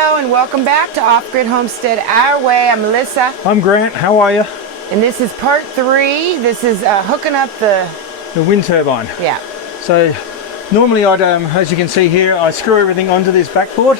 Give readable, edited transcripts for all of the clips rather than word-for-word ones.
Hello and welcome back to Off-Grid Homestead Our Way. I'm Melissa. I'm Grant. How are you? And this is part 3. This is hooking up the wind turbine. Yeah. So normally I'd, as you can see here, I screw everything onto this backboard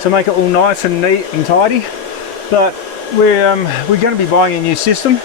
to make it all nice and neat and tidy. But we're going to be buying a new system.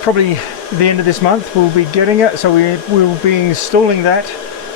Probably at the end of this month we'll be getting it. So we'll be installing that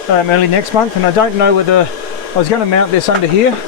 early next month. And I don't know whether I was going to mount this under here.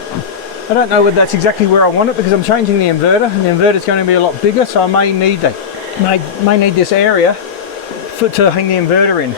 I don't know whether that's exactly where I want it because I'm changing the inverter, and the inverter is going to be a lot bigger, so I may need this area to hang the inverter in.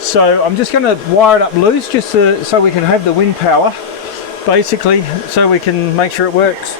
So I'm just going to wire it up loose just so we can have the wind power, basically, so we can make sure it works.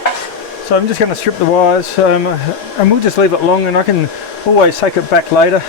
So I'm just going to strip the wires, and we'll just leave it long, and I can always take it back later.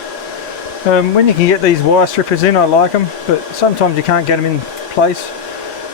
When you can get these wire strippers in, I like them, but sometimes you can't get them in place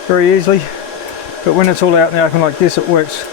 very easily. But when it's all out in the open like this, it works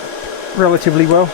relatively well.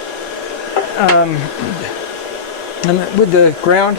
And with the ground,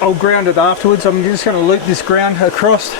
I'll ground it afterwards. I'm just going to loop this ground across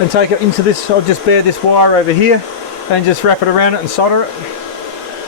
and take it into this. I'll just bare this wire over here and just wrap it around it and solder it.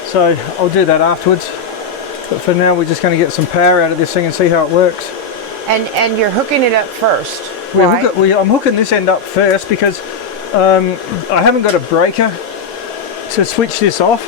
So I'll do that afterwards. But for now, we're just going to get some power out of this thing and see how it works. And you're hooking it up first. I'm hooking this end up first because I haven't got a breaker to switch this off.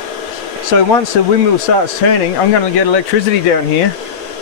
So once the windmill starts turning, I'm going to get electricity down here,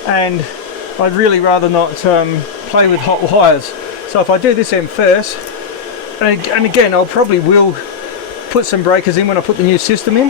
and I'd really rather not play with hot wires. So if I do this end first, and again I probably will put some breakers in when I put the new system in,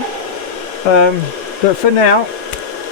but for now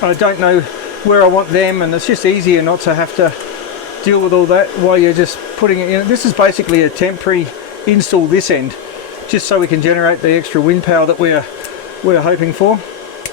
I don't know where I want them, and it's just easier not to have to deal with all that while you're just putting it in. This is basically a temporary install this end, just so we can generate the extra wind power that we're hoping for,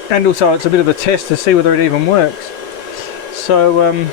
and also it's a bit of a test to see whether it even works. So and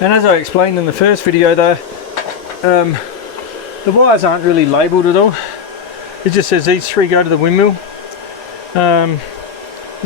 as I explained in the first video though, the wires aren't really labelled at all. It just says these 3 go to the windmill. It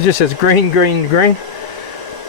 just says green, green, green,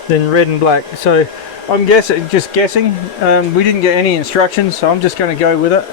then red and black. So I'm just guessing. We didn't get any instructions, so I'm just going to go with it.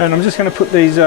And I'm just going to put these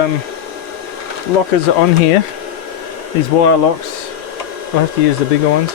lockers on here, these wire locks. I'll have to use the bigger ones.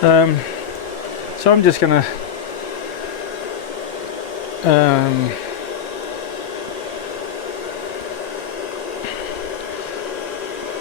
So I'm just going to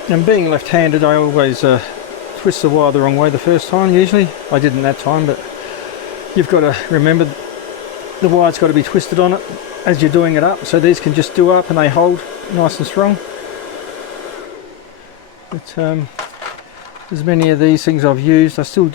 and being left-handed, I always twist the wire the wrong way the first time. Usually I didn't that time, but you've got to remember the wire's got to be twisted on it as you're doing it up, so these can just do up and they hold nice and strong. But as many of these things I've used, I still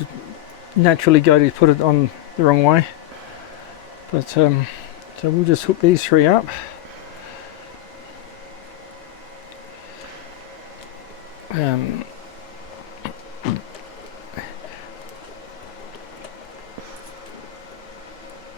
naturally go to put it on the wrong way. But so we'll just hook these 3 up. And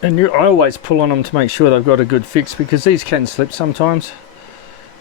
I always pull on them to make sure they've got a good fix, because these can slip sometimes.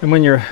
And when you're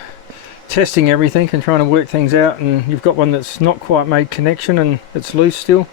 testing everything and trying to work things out, and you've got one that's not quite made connection and it's loose still,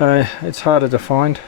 it's harder to find.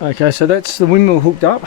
Okay, so that's the windmill hooked up.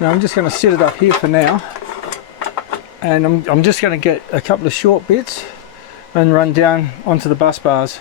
Now I'm just going to set it up here for now, and I'm just going to get a couple of short bits and run down onto the bus bars.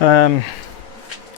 I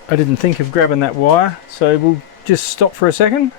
didn't think of grabbing that wire, so we'll just stop for a second.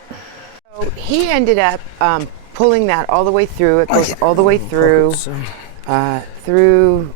So he ended up pulling that all the way through. It goes all the way through, through,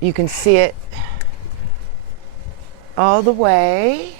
you can see it all the way.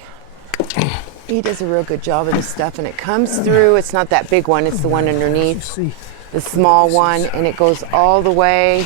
He does a real good job of this stuff, and it comes through. It's not that big one, it's the one underneath, the small one, and it goes all the way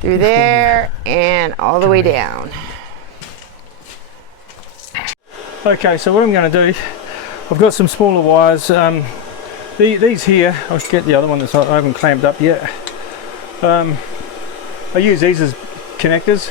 through there and all the way down. Okay, so what I'm going to do, I've got some smaller wires. These here, I'll get the other one that I haven't clamped up yet. I use these as connectors.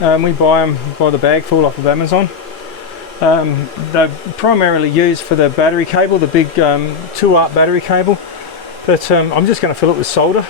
We buy them by the bag full off of Amazon. They're primarily used for the battery cable, the big 2-arc battery cable, but I'm just going to fill it with solder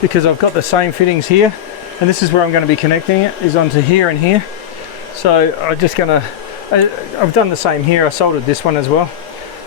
because I've got the same fittings here, and this is where I'm going to be connecting it, is onto here and here. So I'm just going to, I've done the same here, I soldered this one as well,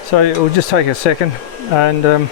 so it will just take a second, and all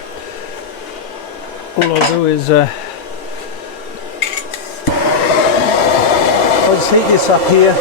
I'll do is I'll just heat this up here.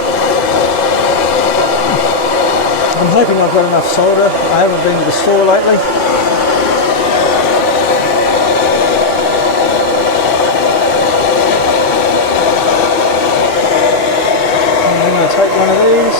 I'm hoping I've got enough solder. I haven't been to the store lately. And I'm going to take one of these.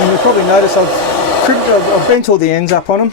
And you'll probably notice I've bent all the ends up on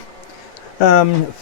them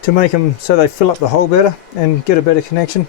to make them so they fill up the hole better and get a better connection.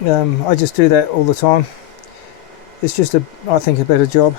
I just do that all the time. It's just I think a better job.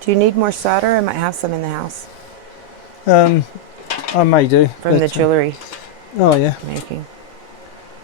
Do you need more solder? I might have some in the house. I may do. From the jewelry oh yeah. making.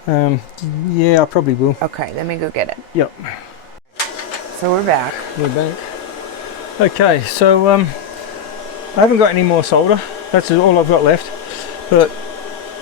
Yeah, I probably will. Okay, let me go get it. Yep. So we're back. We're back. Okay, so I haven't got any more solder. That's all I've got left. But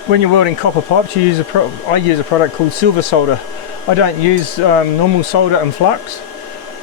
when you're welding copper pipes, you use I use a product called silver solder. I don't use normal solder and flux.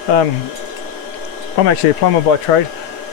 I'm actually a plumber by trade.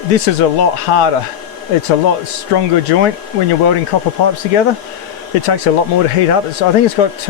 This is a lot harder. It's a lot stronger joint when you're welding copper pipes together. It takes a lot more to heat up. I think it's got it's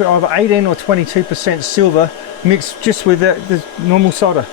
either 18 or 22% silver mixed just with the normal solder.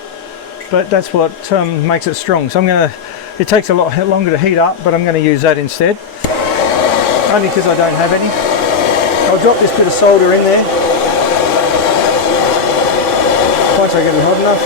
But that's what makes it strong. So it takes a lot longer to heat up, but I'm going to use that instead. Only because I don't have any. I'll drop this bit of solder in there once I get it hot enough.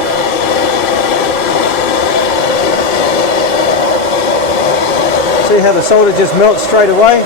See how the solder just melts straight away,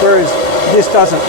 whereas this doesn't.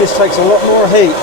This takes a lot more heat.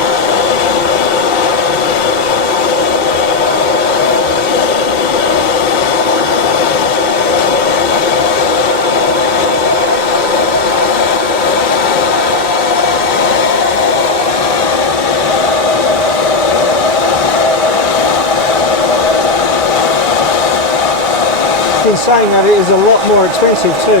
In saying that, it is a lot more expensive too,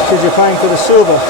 because you're paying for the silver.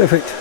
Perfect.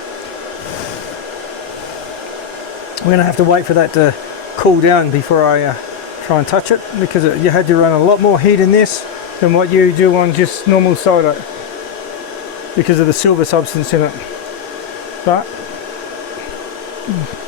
We're going to have to wait for that to cool down before I try and touch it, because you had to run a lot more heat in this than what you do on just normal solder because of the silver substance in it. But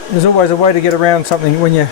there's always a way to get around something when you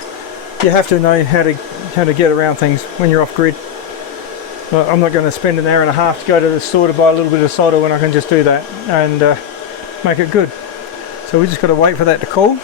have to know how to get around things when you're off grid. I'm not going to spend an hour and a half to go to the store to buy a little bit of solder when I can just do that and make it good. So we just got to wait for that to cool,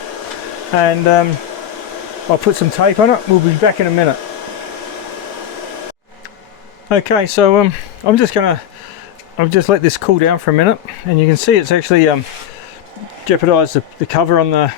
and I'll put some tape on it. We'll be back in a minute. Okay, so I've just let this cool down for a minute, and you can see it's actually jeopardized the cover on the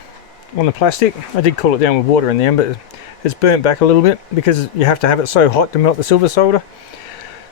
plastic. I did cool it down with water in the end, but it's burnt back a little bit because you have to have it so hot to melt the silver solder.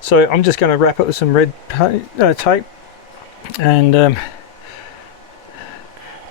So I'm just going to wrap it with some red tape, and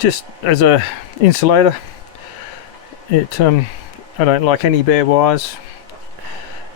just as a insulator. I don't like any bare wires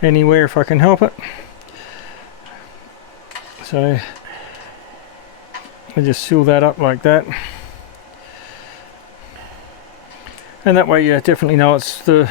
anywhere if I can help it. So I just seal that up like that, and that way you definitely know it's the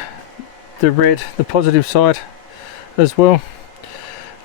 red, the positive side as well.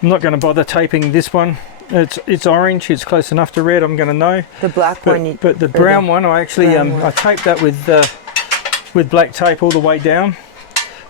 I'm not going to bother taping this one. It's orange, it's close enough to red, I'm going to know. The black one. But the brown one, I actually I taped that with black tape all the way down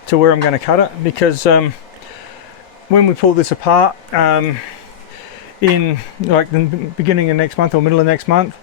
to where I'm going to cut it, because when we pull this apart in like the beginning of next month or middle of next month,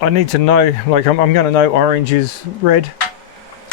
I need to know, like I'm going to know orange is red,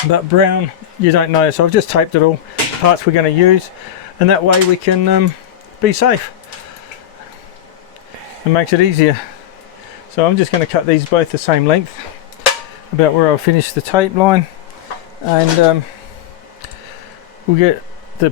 but brown you don't know. So I've just taped it all, parts we're going to use, and that way we can be safe. It makes it easier. So I'm just going to cut these both the same length, about where I'll finish the tape line, and we'll get the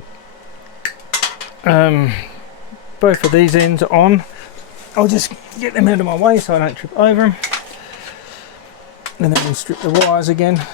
both of these ends on. I'll just get them out of my way so I don't trip over them, and then we'll strip the wires again.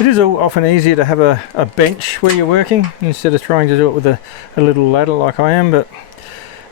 It is often easier to have a bench where you're working instead of trying to do it with a little ladder like I am, but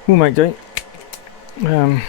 we'll make do. The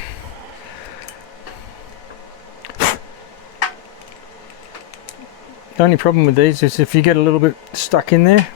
only problem with these is if you get a little bit stuck in there,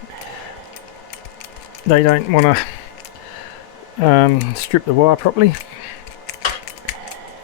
they don't want to strip the wire properly.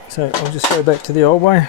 So I'll just go back to the old way.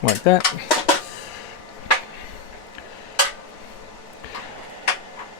Like that.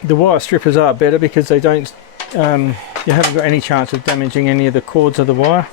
The wire strippers are better because they don't, you haven't got any chance of damaging any of the cords of the wire.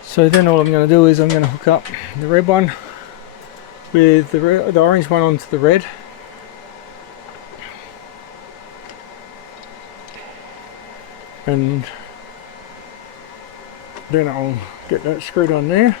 So then all I'm going to do is I'm going to hook up the red one with the orange one onto the red. And then I'll get that screwed on there.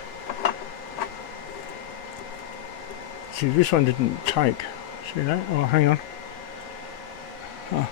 See, this one didn't take. See that? Oh, hang on. Oh,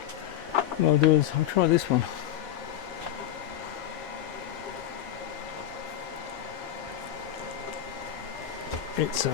what I'll do is I'll try this one. It's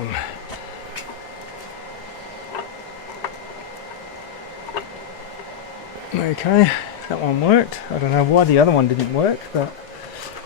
okay, that one worked. I don't know why the other one didn't work, but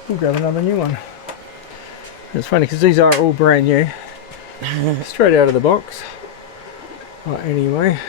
we'll grab another new one. It's funny because these are all brand new. Straight out of the box. Right, anyway.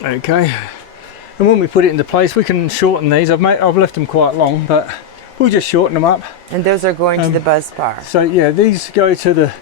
Okay. And when we put it into place, we can shorten these. I've left them quite long, but we'll just shorten them up. And those are going to the buzz bar. So yeah, these go to the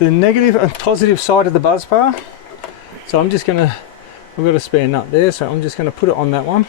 negative and positive side of the buzz bar. So I'm just going to, I've got a spare nut there, so I'm just going to put it on that one.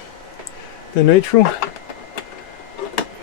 The neutral,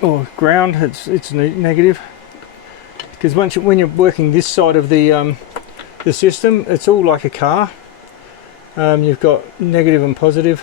or ground, it's negative. Because when you're working this side of the system, it's all like a car. You've got negative and positive.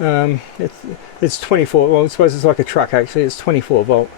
It's 24, well I suppose it's like a truck actually, it's 24 volt.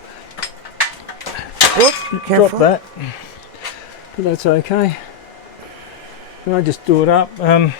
Whoop, careful. Drop that, but that's okay. And I just do it up, and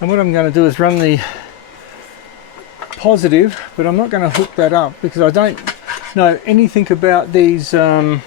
what I'm going to do is run the positive, but I'm not going to hook that up because I don't know anything about these the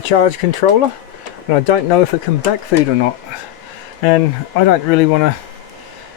charge controller, and I don't know if it can backfeed or not, and I don't really want to.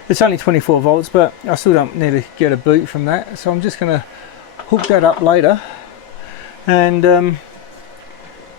It's only 24 volts, but I still don't need to get a boot from that, so I'm just going to hook that up later, and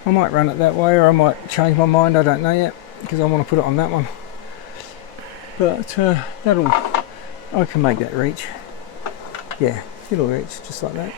I might run it that way, or I might change my mind, I don't know yet, because I want to put it on that one. But I can make that reach. Yeah, it'll reach just like that.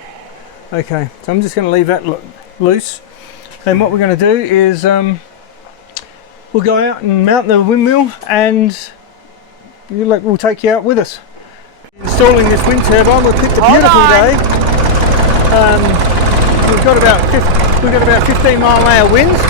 Okay, so I'm just going to leave that loose, and what we're going to do is we'll go out and mount the windmill, and we'll take you out with us. Installing this wind turbine, we've picked a beautiful day. We've got about 15 mile an hour winds,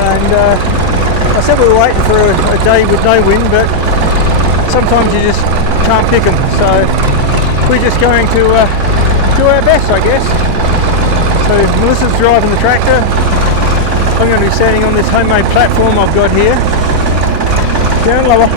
and I said we were waiting for a day with no wind, but sometimes you just can't pick them, so we're just going to do our best, I guess. So Melissa's driving the tractor. I'm going to be standing on this homemade platform I've got here. Down lower.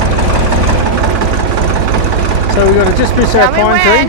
So we've got to just miss our pine tree.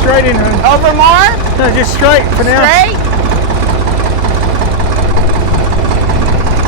straight in. Over more? No, just straight for now. Straight?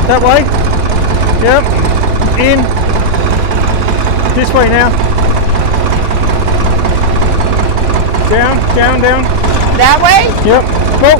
That way. Yep. In. This way now. Down, down, down. That way? Yep. Well,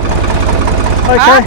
okay. Up.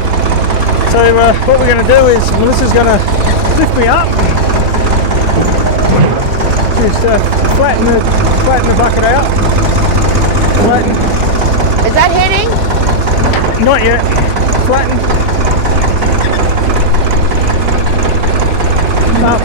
So what we're going to do is Melissa's going to lift me up. Just flatten the bucket out. Flatten. Is that hitting? Not yet. Flatten. Up.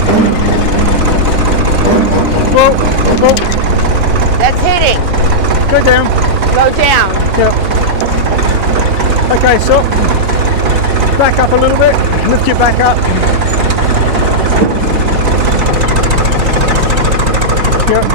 Whoa, whoa. That's hitting. Go down. Go down. Yep. Okay, so back up a little bit. Lift your back up. Yep.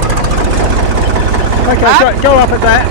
Okay, Up. go up at that.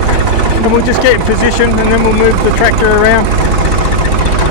And we'll just get in position and then we'll move the tractor around.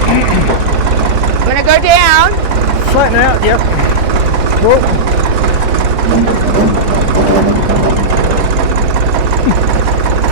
I'm gonna go down. Flatten out, yep. Whoa.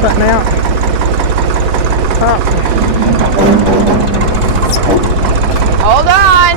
Flatten out. Up. Hold on.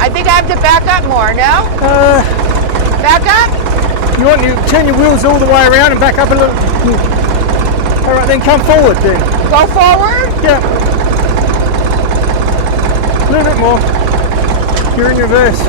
I think I have to back up more, no? Back up? You want to turn your wheels all the way around and back up a little? Alright, then come forward then. Go forward? Yeah. A little bit more. You're in reverse.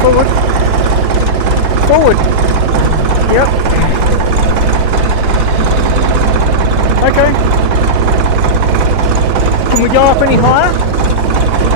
Forward. Forward. Yep. Okay. Can we go up any higher?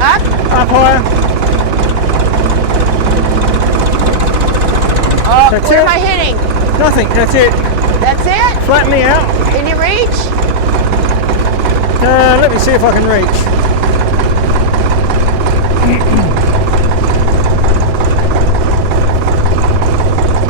Up? Up higher. Oh, That's where it. am I hitting? Nothing. That's it. That's it? Flatten me out. Can you reach? Let me see if I can reach.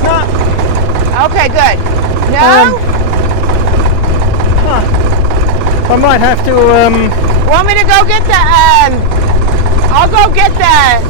No. Okay, good. No? I might have to. Want me to go get the, I'll go get the,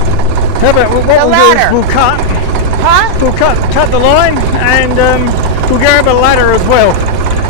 How about what we'll ladder. do is we'll cut. huh? We'll cut the line and we'll grab a ladder as well.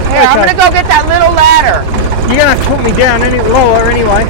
Here, I'm Okay. gonna go get that little ladder. You're gonna have to put me down any lower anyway.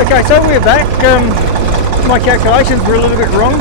Okay, so we're back. My calculations were a little bit wrong.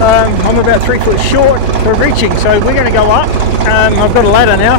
I'm about 3 foot short for reaching, so we're going to go up. I've got a ladder now,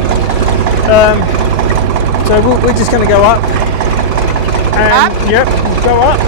so we're just going to go up. And, Up? Yep, go up.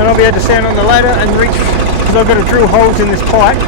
And I'll be able to stand on the ladder and reach, because I've got to drill holes in this pipe.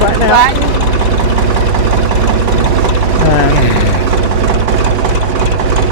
Flatten out. Flatten.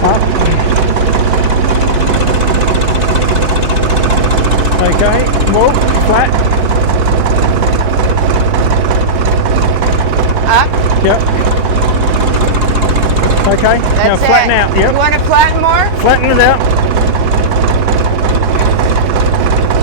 Up. Okay, whoa, flat. Up. Yep. Okay, now That's flatten it. out. You Yep, want to flatten more? flatten it out.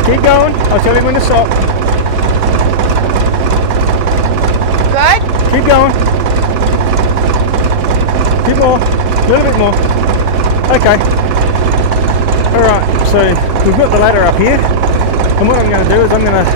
Keep going. I'll tell you when to stop. Good? Keep going. Keep more. A little bit more. Okay. Alright, so we've got the ladder up here. And what I'm going to do is I'm going to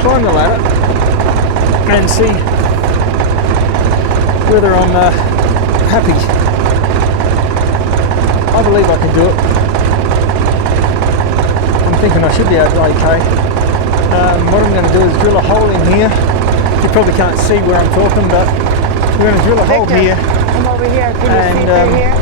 climb the ladder and see whether I'm happy. I believe I can do it. I'm thinking I should be okay. What I'm going to do is drill a hole in here. You probably can't see where I'm talking, but we're going to drill a hole Victor, here. come over here. Can you And, see through here?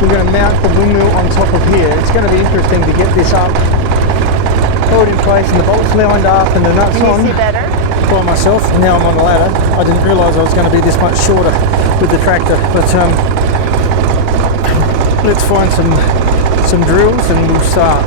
We're going to mount the windmill on top of here. It's going to be interesting to get this up, hold it in place, and the bolts lined up and the nuts Can on you see better? by myself. And now I'm on the ladder. I didn't realise I was going to be this much shorter with the tractor, but let's find some drills and we'll start.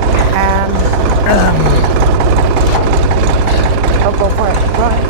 I'll go for it. Go ahead.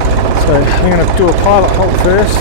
So I'm going to do a pilot hole first.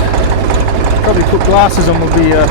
Probably put glasses on would be a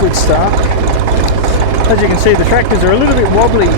good start. As you can see, the tractors are a little bit wobbly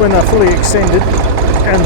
when they're fully extended, and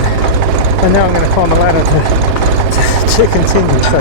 now I'm going to climb the ladder to continue. So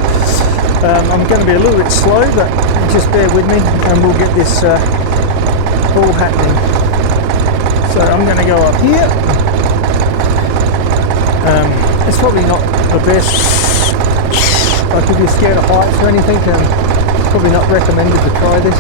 I'm going to be a little bit slow, but just bear with me and we'll get this all happening. So I'm going to go up here. It's probably not the best, like if you're scared of heights or anything, probably not recommended to try this.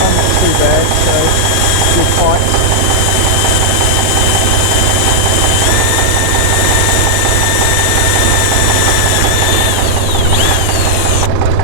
I'm not too bad, so with heights.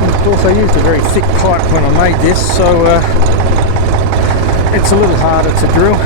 Of course, I used a very thick pipe when I made this, so it's a little harder to drill.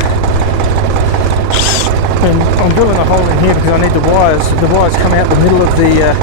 And I'm drilling a hole in here because I need the wires. The wires come out the middle of the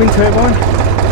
wind turbine,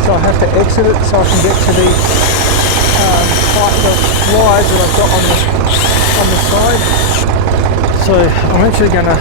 so I have to exit it so I can get to the wires that I've got on the side. So I'm actually going to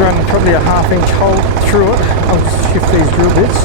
run probably a 1/2 inch hole through it. I'll just shift these drill bits.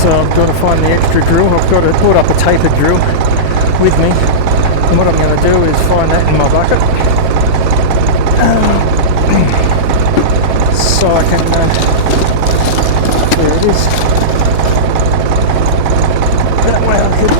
So I've got to find the extra drill. I've got to put up a tapered drill with me, and what I'm going to do is find that in my bucket, so I can there it is. That way I can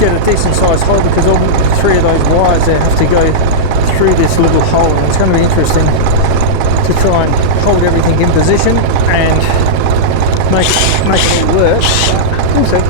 get a decent sized hole, because all 3 of those wires there have to go through this little hole, and it's going to be interesting to try and hold everything in position and make it all work. We'll see.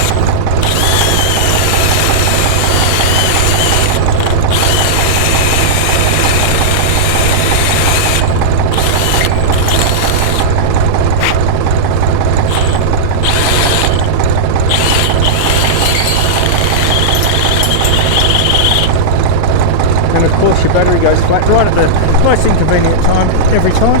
And of course your battery goes flat right at the most inconvenient time every time.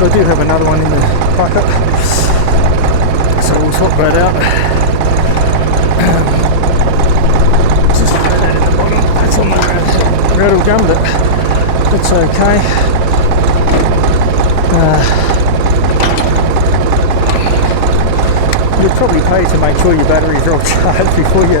But I do have another one in the bucket, so we'll swap that out. Just throw that in the bottom. That's on the rattle gun, but it's okay. You'd probably pay to make sure your batteries are all charged before you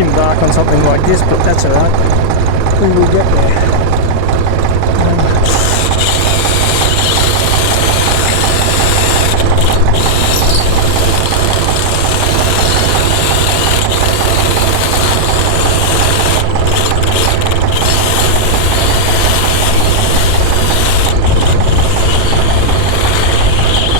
embark on something like this, but that's alright. We will get there.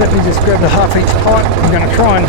Let me just grab the 1/2 inch pipe. I'm going to try and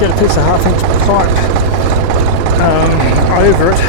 get a piece of 1/2 inch pipe over it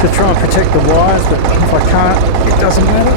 to try and protect the wires, but if I can't, it doesn't matter.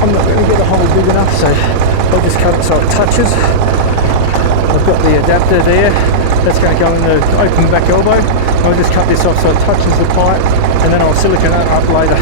I'm not going to get a hole big enough, so I'll just cut it so it touches. I've got the adapter there. That's going to go in the open back elbow. I'll just cut this off so it touches the pipe, and then I'll silicone it up later.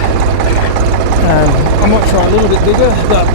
I might try a little bit bigger, but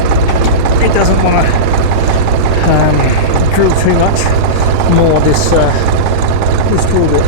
it doesn't want to drill too much more this drill bit.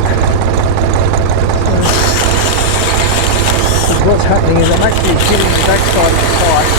So what's happening is I'm actually hitting the backside of the pipe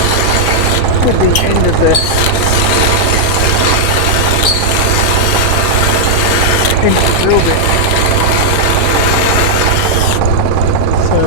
with the end of the drill bit. So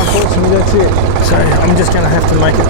unfortunately that's it. So I'm just going to have to make it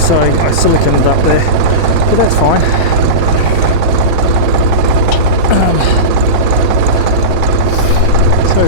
so I siliconed it up there, but that's fine. So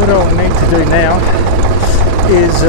what I'll need to do now is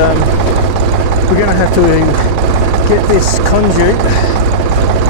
we're going to have to get this conduit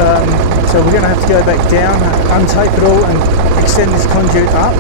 So we're going to have to go back down, untape it all and extend this conduit up.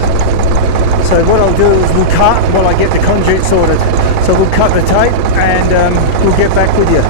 So what I'll do is we'll cut while I get the conduit sorted. So we'll cut the tape and we'll get back with you.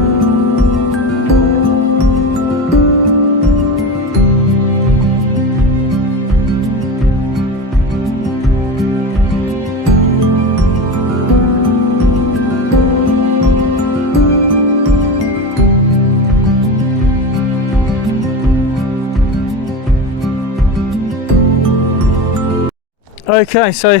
Okay, so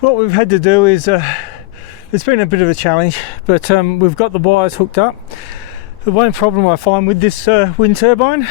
what we've had to do is it's been a bit of a challenge, but we've got the wires hooked up. The one problem I find with this wind turbine,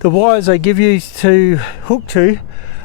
the wires they give you to hook to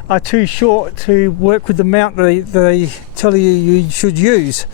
are too short to work with the mount they tell you should use.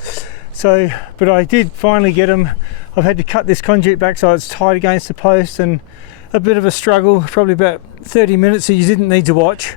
So, but I did finally get them. I've had to cut this conduit back so it's tight against the post, and a bit of a struggle, probably about 30 minutes, so you didn't need to watch.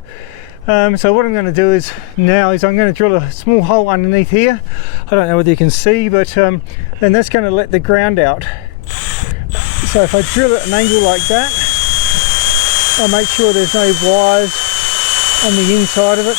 So what I'm going to do is I'm going to drill a small hole underneath here. I don't know whether you can see, but then that's going to let the ground out. So if I drill at an angle like that, I'll make sure there's no wires on the inside of it.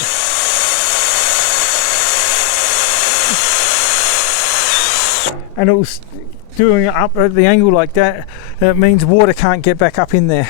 And doing it up at the angle like that, it means water can't get back up in there.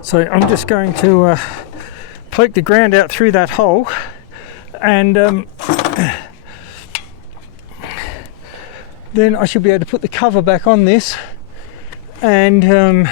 So I'm just going to poke the ground out through that hole, and then I should be able to put the cover back on this, and I'm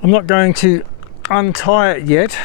not going to untie it yet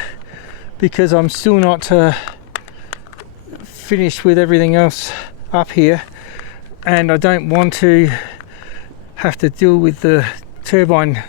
because I'm still not finished with everything else up here, and I don't want to have to deal with the turbine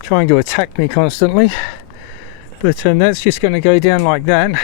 trying to attack me constantly. But that's just going to go down like that.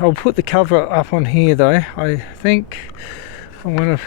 I'll put the cover up on here though. I think I want to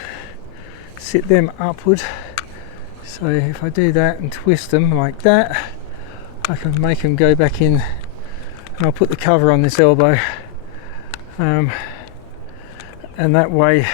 sit them upward, so if I do that and twist them like that, I can make them go back in, and I'll put the cover on this elbow, and that way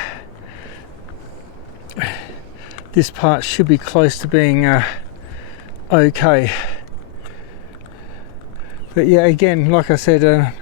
this part should be close to being okay. But yeah, again, like I said, the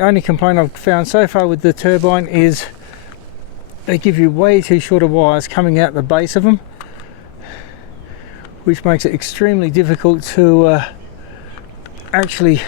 only complaint I've found so far with the turbine is they give you way too short of wires coming out the base of them, which makes it extremely difficult to actually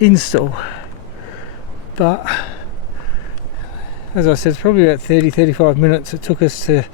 install. But as I said, it's probably about 30-35 minutes it took us to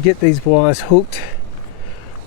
get these wires hooked,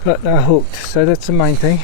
but they're hooked, so that's the main thing.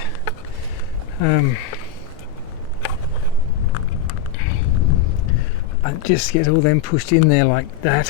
I just get all them pushed in there like that.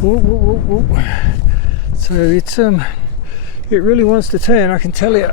Whoa, whoa, whoa, whoa. So it's it really wants to turn, I can tell you.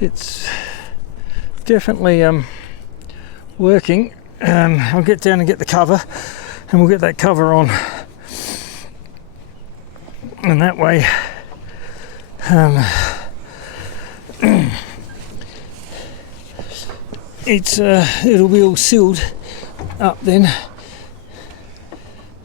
It's definitely working. I'll get down and get the cover, and we'll get that cover on, and that way it'll be all sealed up then.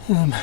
I've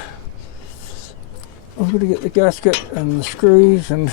got to get the gasket and the screws, and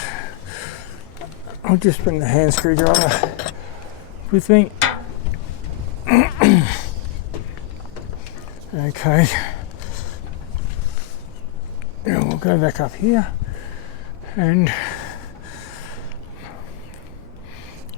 I'll just bring the hand screwdriver with me. Okay, now we'll go back up here, and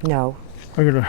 No. I'm going to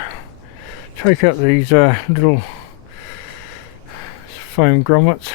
take out these little foam grommets.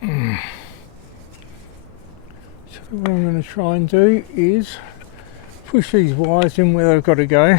So what I'm going to try and do is push these wires in where they've got to go.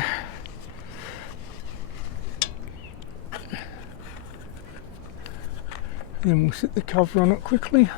Then we'll set the cover on it quickly,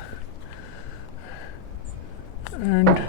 and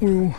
we'll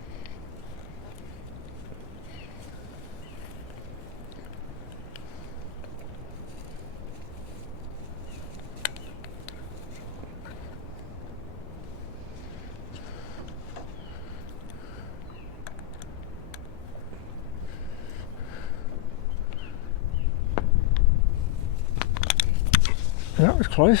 that was close.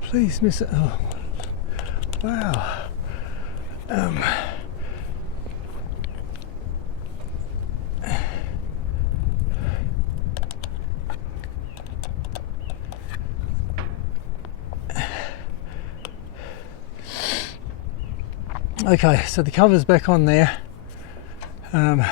Please miss it. Oh, wow. Okay, so the cover's back on there. I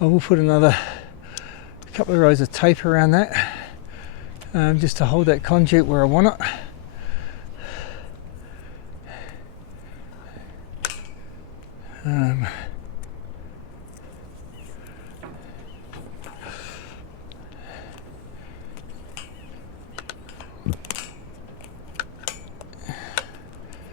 will put another couple of rows of tape around that, just to hold that conduit where I want it.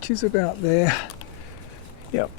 which is about there. Yep.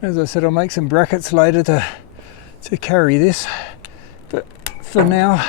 As I said, I'll make some brackets later to carry this, but for now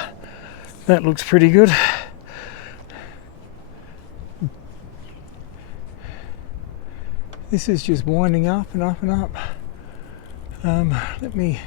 that looks pretty good. This is just winding up and up and up. Let me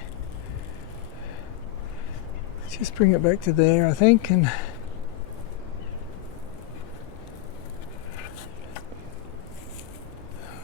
just bring it back to there, I think, and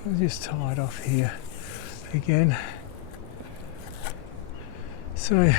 I'll just tie it off here again. So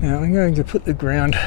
now I'm going to put the ground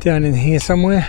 down in here somewhere.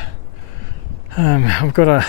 I've got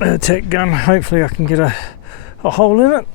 a tech gun. Hopefully I can get a hole in it.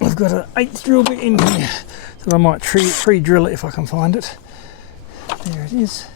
I've got an 1/8 drill bit in here that I might pre-drill it if I can find it. There it is.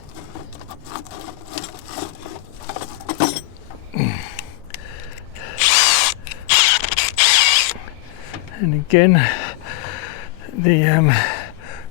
And again, the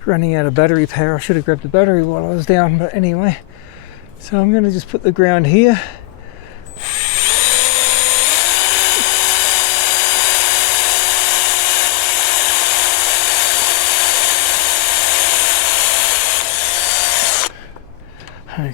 running out of battery power. I should have grabbed the battery while I was down, but anyway. So I'm going to just put the ground here.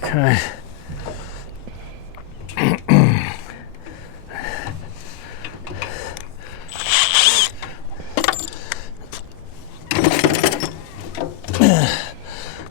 Okay.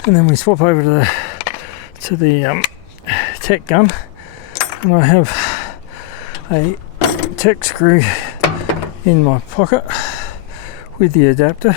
And then we swap over to the tech gun, and I have a tech screw in my pocket with the adapter,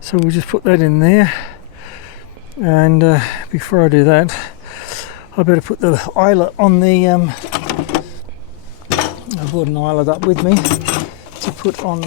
so we'll just put that in there. And before I do that, I better put the eyelet on the I brought an eyelet up with me to put on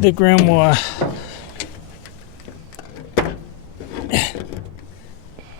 the ground wire.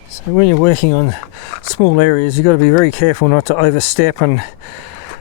So when you're working on small areas, you've got to be very careful not to overstep and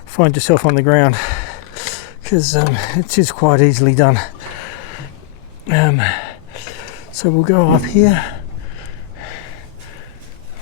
find yourself on the ground, because it is quite easily done. So we'll go up here.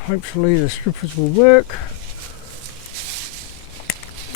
Hopefully the strippers will work.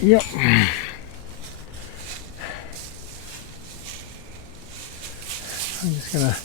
Yep. I'm just going to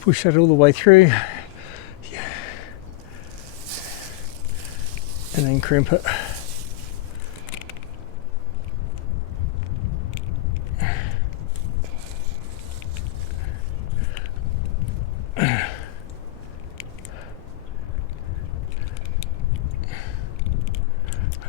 push that all the way through, and then crimp it.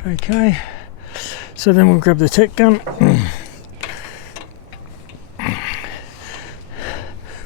Okay, so then we'll grab the tech gun,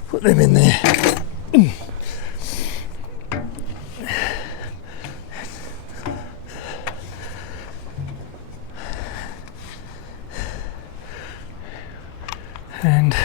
put them in there. And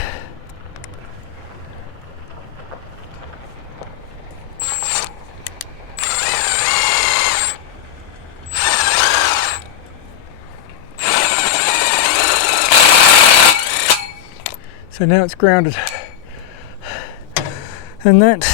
so now it's grounded, and that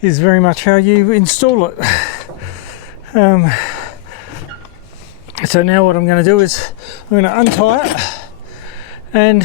is very much how you install it. So now what I'm going to do is I'm going to untie it and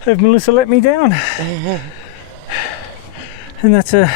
have Melissa let me down. And that's a...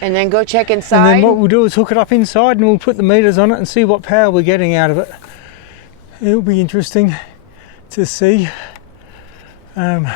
And then go check inside. And then what we'll do is hook it up inside, and we'll put the meters on it and see what power we're getting out of it. It'll be interesting to see. And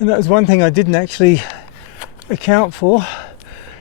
that was one thing I didn't actually account for,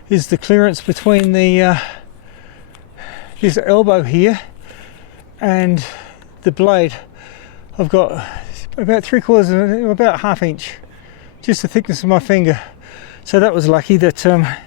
is the clearance between the this elbow here and the blade. I've got about 3/4, about 1/2 inch, just the thickness of my finger. So that was lucky that I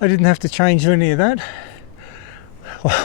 didn't have to change any of that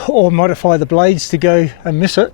or modify the blades to go and miss it.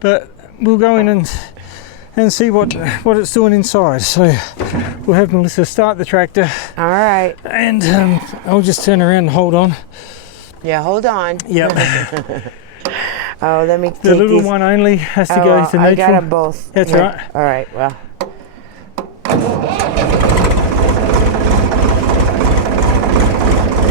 But we'll go in and see what it's doing inside. So we'll have Melissa start the tractor. All right. And I'll just turn around and hold on. Yeah, hold on. Yep. Oh, let me The take little these. one only has to Oh, go to neutral. I got them both. That's Yeah. right. All right, well.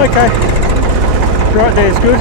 Okay. Right there's good.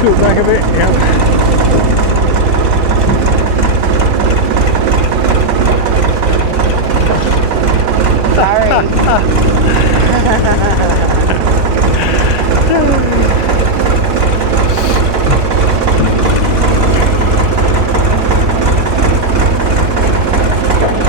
Tilt back a bit, yep.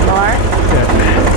More?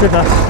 Good enough.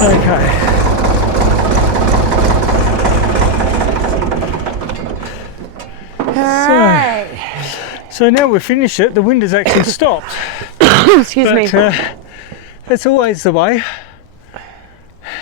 Okay. All right. So now we've finished it, the wind has actually stopped. Excuse me. But it's always the way.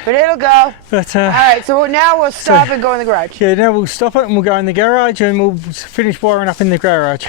But it'll go. But All right, so now we'll stop and go in the garage. yeah, now we'll stop it and we'll go in the garage and we'll finish wiring up in the garage.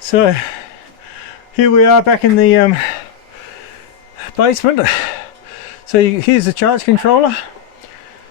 So here we are back in the basement. So here's the charge controller.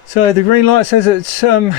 So the green light says it's I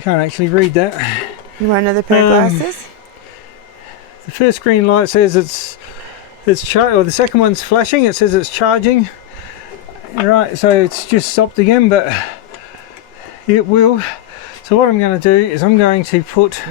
can't actually read that. You want another pair of glasses? The first green light says it's or the second one's flashing. It says it's charging. Right, so it's just stopped again, but it will. So what I'm going to do is I'm going to put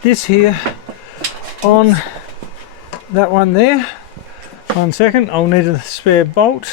this here on that one there. 1 second, I'll need a spare bolt,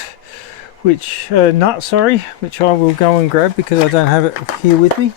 which nut, sorry, which I will go and grab because I don't have it here with me.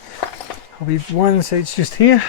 I'll be one, so it's just here.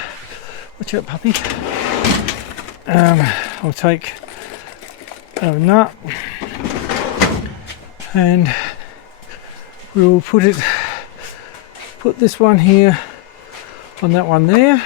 Watch out, puppy. I'll take a nut and we'll put this one here on that one there.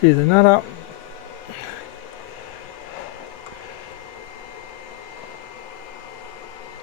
Do the nut up.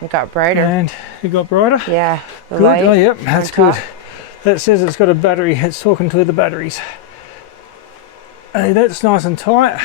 It got brighter. And it got brighter? Yeah. The Good. light Oh, yep, that's on good. top. That says it's got a battery. It's talking to the batteries. Hey, that's nice and tight.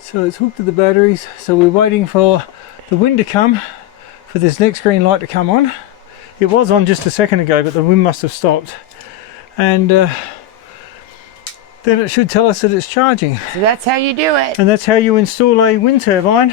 So it's hooked to the batteries. So we're waiting for the wind to come, for this next green light to come on. It was on just a second ago, but the wind must have stopped. And then it should tell us that it's charging. So that's how you do it. And that's how you install a wind turbine.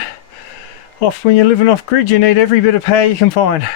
When you're living off grid, you need every bit of power you can find.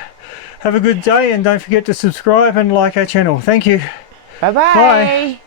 Have a good day and don't forget to subscribe and like our channel. Thank you. Bye-bye. Bye.